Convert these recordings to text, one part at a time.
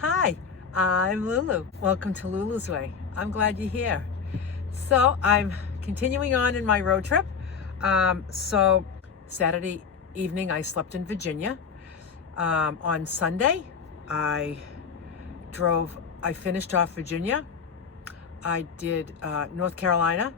Hi, I'm Lulu. Welcome to Lulu's Way. I'm glad you're here. So I'm continuing on in my road trip. So Saturday evening I slept in Virginia. On Sunday I finished off Virginia. I did North Carolina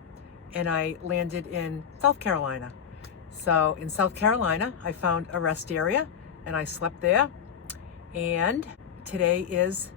and I landed in South Carolina. So in South Carolina, I found a rest area and I slept there. And today is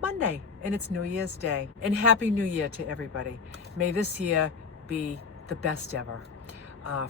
Monday and it's New Year's Day. And Happy New Year to everybody. May this year be the best ever.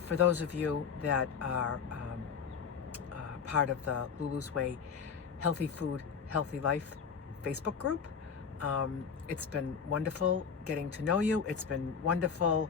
For those of you that are part of the Lulu's Way Healthy Food, Healthy Life Facebook group, it's been wonderful getting to know you. It's been wonderful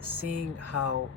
seeing how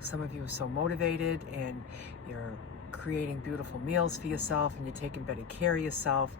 some of you are so motivated and you're creating beautiful meals for yourself and you're taking better care of yourself.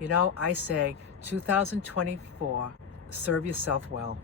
You know, I say 2024, serve yourself well.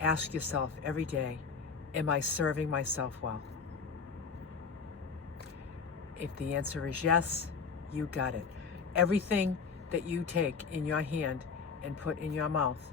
Ask yourself every day, am I serving myself well? If the answer is yes, you got it. Everything that you take in your hand and put in your mouth,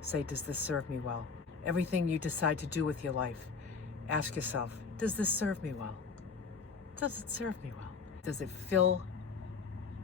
say, does this serve me well? Everything you decide to do with your life, ask yourself, does this serve me well? Does it serve me well? Does it fill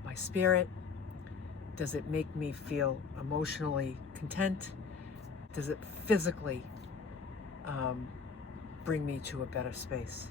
my spirit? Does it make me feel emotionally content? Does it physically bring me to a better space?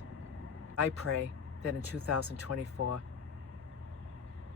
I pray that in 2024,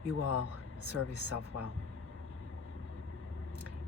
you all serve yourself well.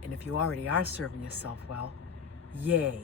And if you already are serving yourself well, yay.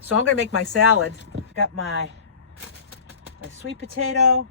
So I'm gonna make my salad. Got my sweet potato.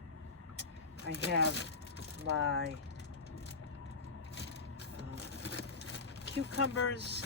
I have my cucumbers.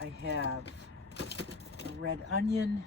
I have a red onion.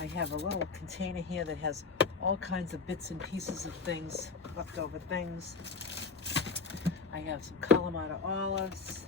I have a little container here that has all kinds of bits and pieces of things, leftover things. I have some Kalamata olives,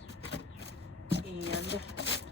and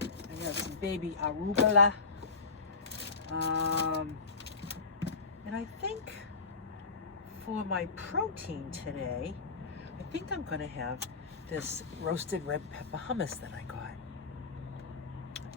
I have some baby arugula. And I think for my protein today, I think I'm gonna have this roasted red pepper hummus that I got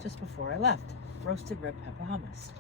just before I left. Roasted red pepper hummus.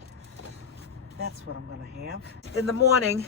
That's what I'm gonna have. In the morning,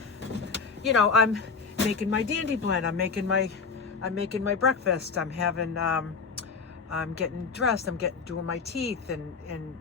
you know, I'm making my dandy blend. I'm making my breakfast. I'm having, I'm getting dressed. I'm doing my teeth and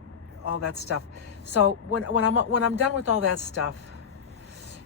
all that stuff. So when I'm done with all that stuff,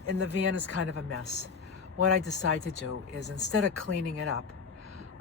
and the van is kind of a mess, what I decide to do is, instead of cleaning it up,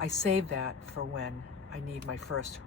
I save that for when I need my first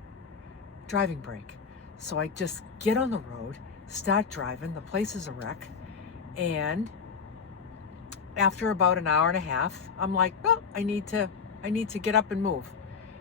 driving break. So I just get on the road, start driving. The place is a wreck, and after about an hour and a half, I'm like, well, I need to get up and move.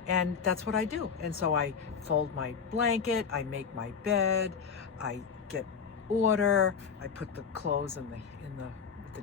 And that's what I do. And so I fold my blanket, I make my bed, I get order, I put the clothes in the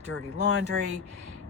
dirty laundry,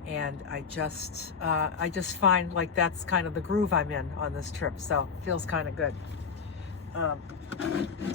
and I just find like that's kind of the groove I'm in on this trip. So it feels kind of good.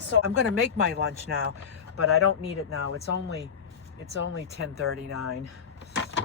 So I'm gonna make my lunch now, but I don't need it now. It's only 10:39.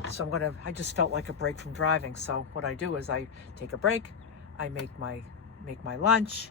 So I just felt like a break from driving. So what I do is I take a break, I make my lunch,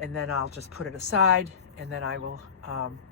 and then I'll just put it aside, and then I will,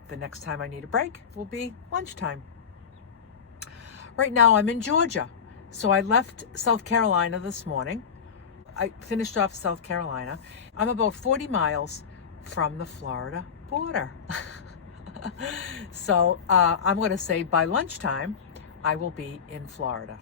the next time I need a break will be lunchtime. Right now I'm in Georgia. So I left South Carolina this morning. I finished off South Carolina. I'm about 40 miles from the Florida border. So I'm gonna say by lunchtime, I will be in Florida.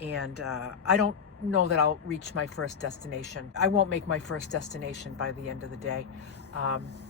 And I don't know that I'll reach my first destination. I won't make my first destination by the end of the day.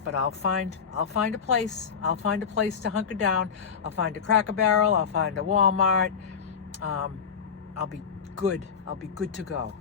But I'll find a place. I'll find a place to hunker down. I'll find a Cracker Barrel. I'll find a Walmart. I'll be good. I'll be good to go.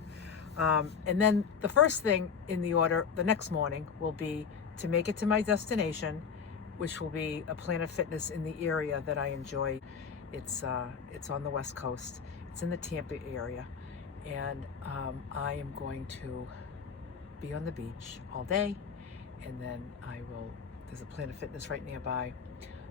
And then the first thing in the order the next morning will be to make it to my destination, which will be a Planet Fitness in the area that I enjoy. It's on the West Coast. It's in the Tampa area. And I am going to be on the beach all day. And then there's a Planet Fitness right nearby.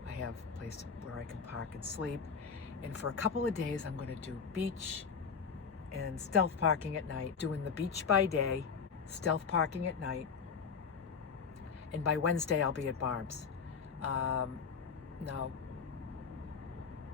I have a place where I can park and sleep. And for a couple of days, I'm going to do beach and stealth parking at night, doing the beach by day, stealth parking at night. And by Wednesday, I'll be at Barb's. Now,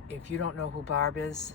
if you don't know who Barb is,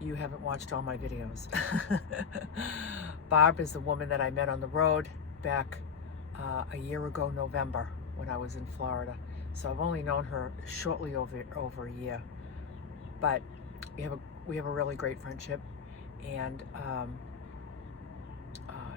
you haven't watched all my videos. Barb is the woman that I met on the road back a year ago, November, when I was in Florida. So I've only known her shortly over a year, but we have a really great friendship, and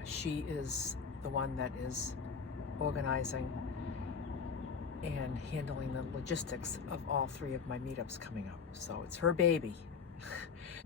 she is the one that is organizing and handling the logistics of all 3 of my meetups coming up. So it's her baby.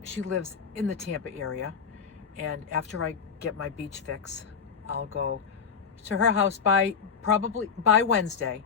She lives in the Tampa area, and after I get my beach fix, I'll go to her house probably by Wednesday,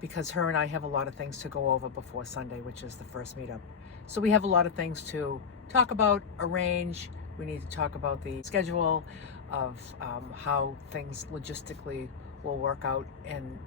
because her and I have a lot of things to go over before Sunday, which is the first meetup. So we have a lot of things to talk about, arrange. We need to talk about the schedule of how things logistically will work out, and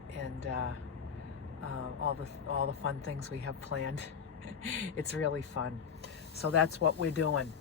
all the fun things we have planned. It's really fun. So that's what we're doing.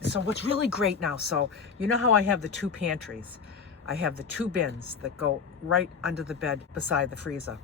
So what's really great now, so you know how I have the 2 pantries? I have the 2 bins that go right under the bed beside the freezer.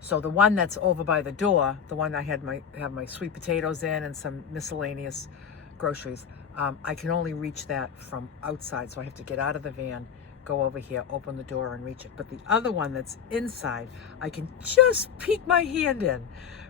So the one that's over by the door, the one I have my sweet potatoes in and some miscellaneous groceries, I can only reach that from outside. So I have to get out of the van, go over here, open the door and reach it. But the other one that's inside, I can just peek my hand in,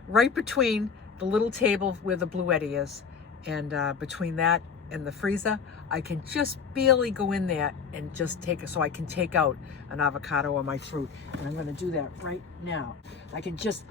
right between the little table where the Bluetti is, and between that and the freezer, I can just barely go in there and just so I can take out an avocado or my fruit. And I'm gonna do that right now. I can just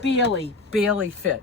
barely fit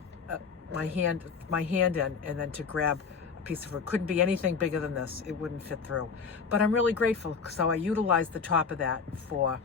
my hand in, and then to grab a piece of fruit. Couldn't be anything bigger than this. It wouldn't fit through. But I'm really grateful, so I utilize the top of that for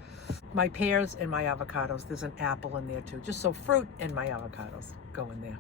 my pears and my avocados. There's an apple in there too. Just so fruit and my avocados go in there.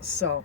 So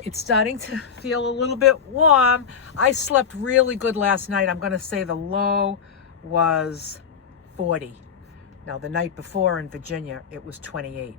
it's starting to feel a little bit warm. I slept really good last night. I'm going to say the low was 40. Now, the night before in Virginia, it was 28.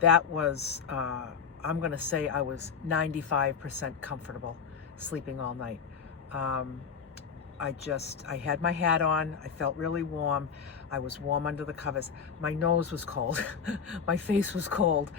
That was, I'm going to say I was 95% comfortable sleeping all night. I had my hat on. I felt really warm. I was warm under the covers. My nose was cold. My face was cold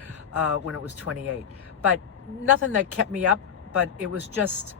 when it was 28. But nothing that kept me up, but it was just,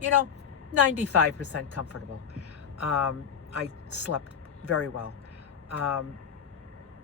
95% comfortable. I slept very well.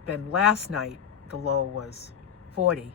Then last night, the low was 40.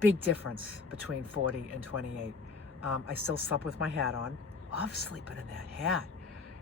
Big difference between 40 and 28. I still slept with my hat on. Love sleeping in that hat.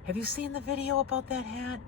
Have you seen the video about that hat?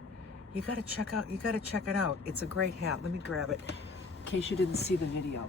You gotta check it out. It's a great hat. Let me grab it in case you didn't see the video.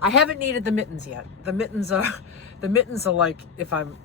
I haven't needed the mittens yet. The mittens are like if I'm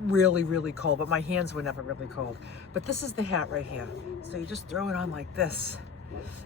really, really cold, but my hands were never really cold. But this is the hat right here. So you just throw it on like this,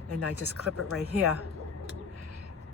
and I just clip it right here,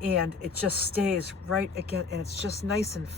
and it just stays right again, and it's just nice and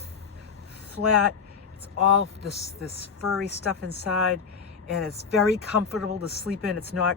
flat. It's all this furry stuff inside, and it's very comfortable to sleep in. It's not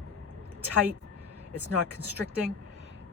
tight, it's not constricting,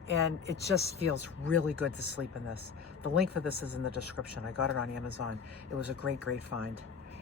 and it just feels really good to sleep in this. The link for this is in the description. I got it on Amazon. It was a great, great find.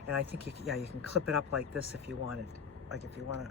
And I think you can clip it up like this if you want it. Like if you want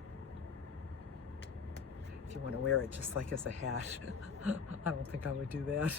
to wear it just like as a hat. I don't think I would do that.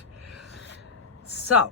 So,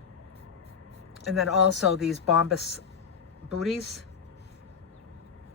and then also these Bombas booties.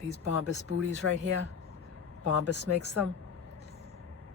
These Bombas booties right here. Bombas makes them.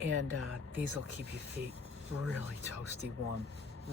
And these will keep your feet really toasty warm.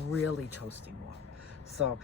Really toasty warm. So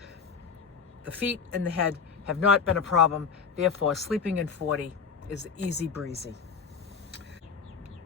the feet and the head have not been a problem. Therefore, sleeping in 40 is easy breezy.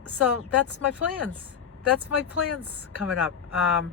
So that's my plans. That's my plans coming up. I've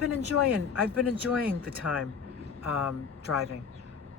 been enjoying the time driving.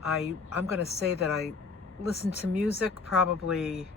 I'm going to say that I listen to music probably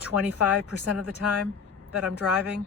25% of the time that I'm driving.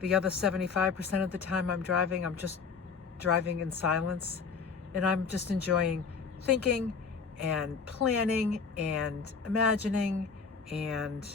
The other 75% of the time I'm driving, I'm just driving in silence, and I'm just enjoying thinking and planning and imagining and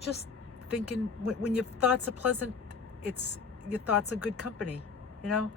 just thinking when your thoughts are pleasant, your thoughts are good company, you know.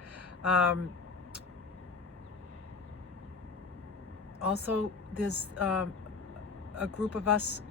Also, there's a group of us.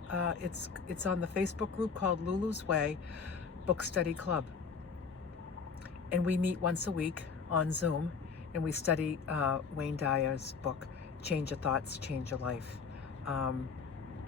It's on the Facebook group called Lulu's Way Book Study Club, and we meet once a week on Zoom, and we study Wayne Dyer's book, Change Your Thoughts, Change Your Life.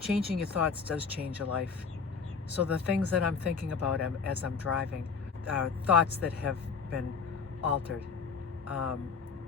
Changing your thoughts does change your life. So the things that I'm thinking about as I'm driving are thoughts that have been altered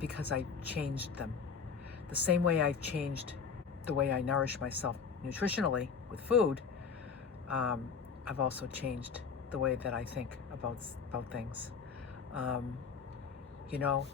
because I changed them. The same way I've changed the way I nourish myself nutritionally with food, I've also changed the way that I think about things. You know,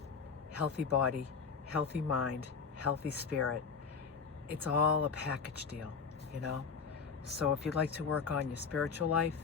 healthy body, healthy mind, healthy spirit. It's all a package deal, you know? So if you'd like to work on your spiritual life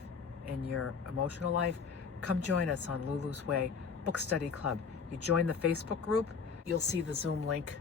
and your emotional life, come join us on Lulu's Way Book Study Club. You join the Facebook group, you'll see the Zoom link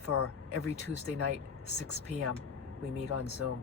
for every Tuesday night, 6 p.m. We meet on Zoom.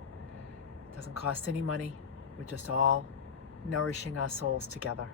It doesn't cost any money. We're just all nourishing our souls together.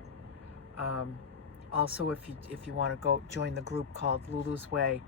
Also, if you want to go join the group called Lulu's Way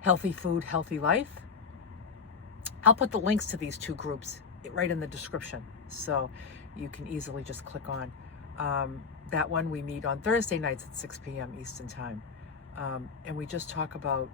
Healthy Food, Healthy Life, I'll put the links to these two groups right in the description, so you can easily just click on. That one we meet on Thursday nights at 6 p.m. Eastern Time, and we just talk about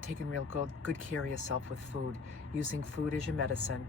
taking real good care of yourself with food, using food as your medicine,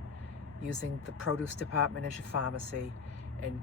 using the produce department as your pharmacy, and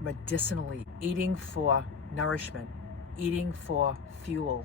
medicinally eating for nourishment, eating for fuel,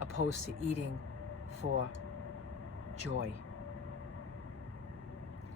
opposed to eating for joy.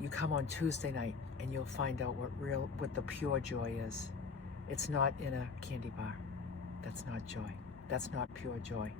You come on Tuesday night and you'll find out what the pure joy is. It's not in a candy bar. That's not joy. That's not pure joy.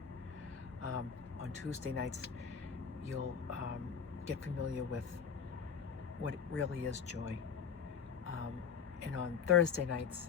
On Tuesday nights, you'll get familiar with what really is joy. And on Thursday nights,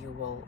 you will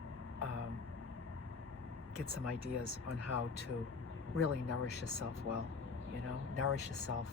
get some ideas on how to really nourish yourself well, you know, nourish yourself,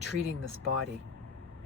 treating this body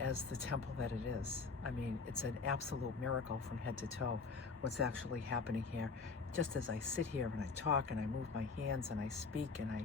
as the temple that it is. I mean, it's an absolute miracle from head to toe what's actually happening here. Just as I sit here and I talk and I move my hands and I speak and I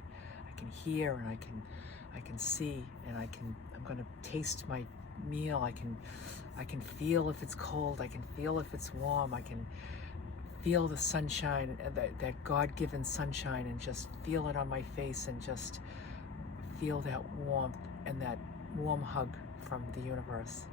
can hear and I can see and I'm going to taste my meal. I can feel if it's cold. I can feel if it's warm. I can feel the sunshine, that God-given sunshine, and just feel it on my face and just feel that warmth and that warm hug from the universe.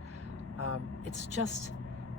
It's just,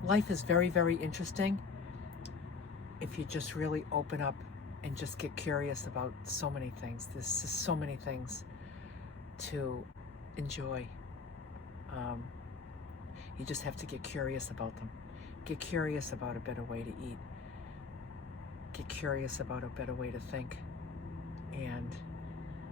life is very, very interesting if you just really open up and just get curious about so many things. There's just so many things to enjoy. You just have to get curious about them. Get curious about a better way to eat. Get curious about a better way to think. And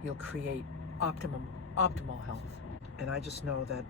you'll create optimal health. And I just know that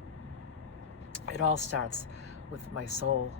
it all starts with my soul.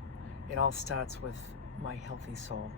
It all starts with my healthy soul.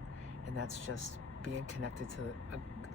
And that's just being connected to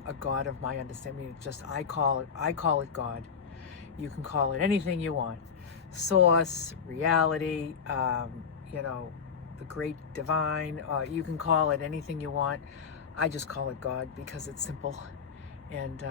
a God of my understanding. Just I call it God. You can call it anything you want. Source, reality, you know, the great divine. You can call it anything you want. I just call it God because it's simple. And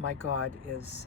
my God is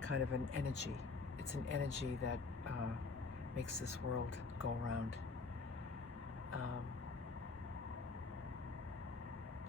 kind of an energy. It's an energy that makes this world go round.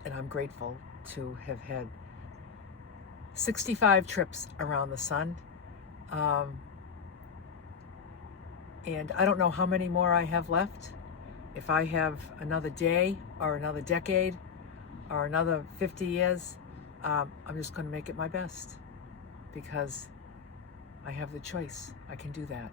And I'm grateful to have had 65 trips around the sun. And I don't know how many more I have left. If I have another day or another decade or another 50 years, I'm just going to make it my best because I have the choice. I can do that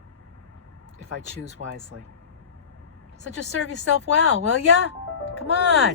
if I choose wisely. So just serve yourself well, will ya? Come on.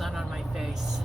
sun on my face.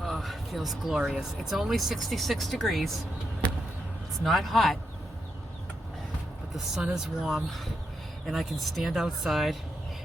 Oh, it feels glorious. It's only 66 degrees. It's not hot, but the sun is warm and I can stand outside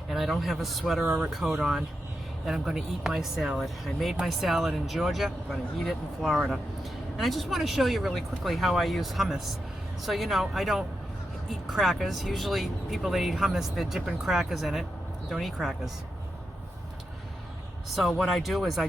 and I don't have a sweater or a coat on, and I'm going to eat my salad. I made my salad in Georgia. I'm going to eat it in Florida. And I just want to show you really quickly how I use hummus. So, you know, I don't eat crackers. Usually people that eat hummus, they're dipping crackers in it. I don't eat crackers. So what I do is I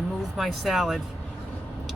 move my salad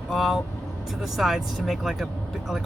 all to the sides to make like a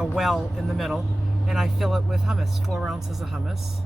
well in the middle, and I fill it with hummus, 4 ounces of hummus.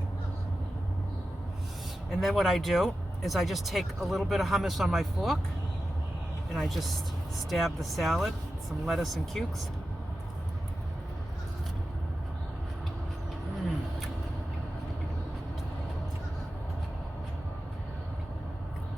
And then what I do is I just take a little bit of hummus on my fork and I just stab the salad, some lettuce and cukes.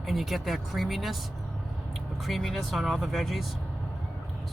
And you get that creaminess, the creaminess on all the veggies.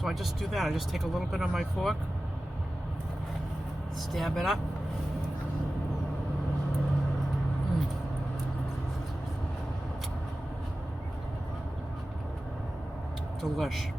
So I just do that. I just take a little bit on my fork, stab it up. Delish.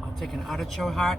I'll take an artichoke heart.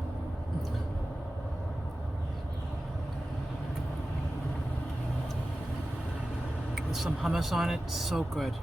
With some hummus on it. So good.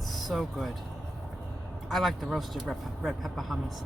So good. I like the roasted red pepper hummus.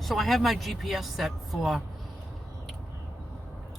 So I have my GPS set for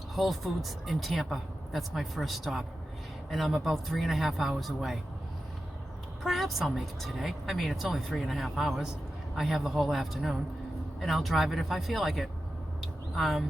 Whole Foods in Tampa. That's my first stop. And I'm about 3.5 hours away. Perhaps I'll make it today. I mean, it's only 3.5 hours. I have the whole afternoon. And I'll drive it if I feel like it. I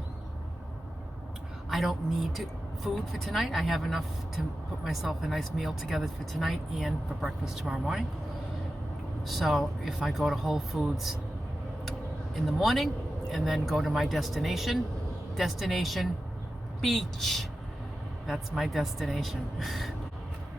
don't need food for tonight. I have enough to put myself a nice meal together for tonight and for breakfast tomorrow morning. So if I go to Whole Foods in the morning and then go to my destination beach. That's my destination.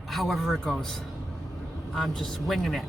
However it goes, I'm just winging it.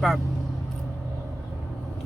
But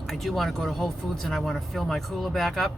I do want to go to Whole Foods and I want to fill my cooler back up.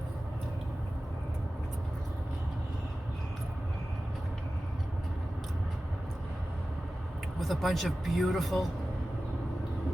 With a bunch of beautiful,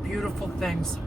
beautiful things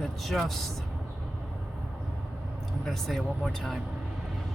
that just, I'm going to say it one more time,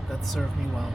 that serve me well.